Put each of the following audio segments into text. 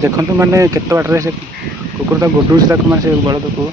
ଦେଖନ୍ତୁ ମାନେ କେତେ ବାଟରେ ସେ କୁକୁର ତାକୁ ଗୋଡ଼ଉଛି ତାକୁ ମାନେ ସେ ବଳଦକୁ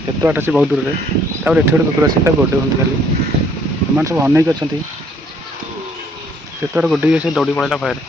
କେତେ ବାଟ ଅଛି ବହୁତ ଦୂରରେ। ତାପରେ ଏଠି ଗୋଟେ କୁକୁର ଆସି ତାକୁ ଗୋଡ଼ଉଛନ୍ତି ଖାଲି। ସେମାନେ ସବୁ ଅନେଇକି ଅଛନ୍ତି କେତେ ବାଟ ଗୋଡ଼େଇକି ସେ ଦୌଡ଼ି ପଳେଇଲା ଭୟରେ।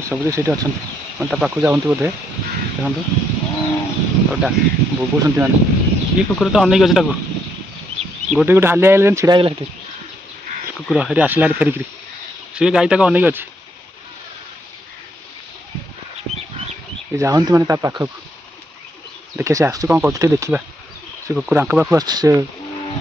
ସବୁଠି ସେଇଠି ଅଛନ୍ତି ମାନେ ତା ପାଖକୁ ଯାଆନ୍ତି ବୋଧେ। ଦେଖନ୍ତୁ ଗୋଟା ବୋବଉଛନ୍ତି ମାନେ ଇଏ କୁକୁର ତ ଅନେଇକି ଅଛି ତାକୁ ଗୋଟେ ଗୋଟେ ହାଲିଆ ହେଇଗଲା ଛିଡ଼ା ହେଇଗଲା ସେଠି। କୁକୁର ସେଠି ଆସିଲା ହେରି ଫେରିକିରି ସେ ଗାଈ ତାକୁ ଅନେଇକି ଅଛି। ଏ ଯାଆନ୍ତି ମାନେ ତା ପାଖକୁ ଦେଖିବା ସେ ଆସୁଛି କ'ଣ କରୁଛି ଟିକେ ଦେଖିବା। ସେ କୁକୁର ଆଙ୍କ ପାଖକୁ ଆସୁଛି ସେ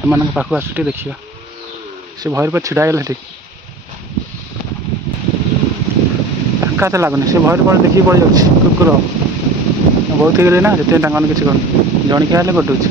ଏମାନଙ୍କ ପାଖକୁ ଆସୁଛି ଟିକେ ଦେଖିବା। ସେ ଭୟରେ ପୁରା ଛିଡ଼ା ହେଇଗଲା ସେଠି। ଫାଙ୍କା ତ ଲାଗୁନି ସେ ଭୟରେ ପଳେଇ ଦେଖିକି ପଳେଇ ଯାଉଛି କୁକୁର ବହୁତ ହେଇଗଲେ ନା ସେଥିପାଇଁ ତାଙ୍କମାନେ କିଛି କରୁନି ଜଣିକିଆ ହେଲେ ଗୋଡ଼ଉଛି।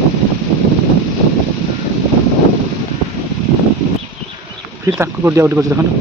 ଫିର୍ ତାକୁ ଗୋଡ଼ିଆ ଗୋଡ଼ି କରୁଛି ଦେଖନ୍ତୁ।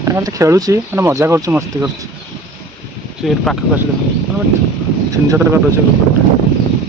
ତାଙ୍କର ତ ଖେଳୁଛି ମାନେ ମଜା କରୁଛି ମସ୍ତି କରୁଛି। ସେ ଏଠି ପାଖକୁ ଆସି ଦେଖନ୍ତୁ ଛିନଛତର କରିଦେଉଛି କୁକୁରଟା।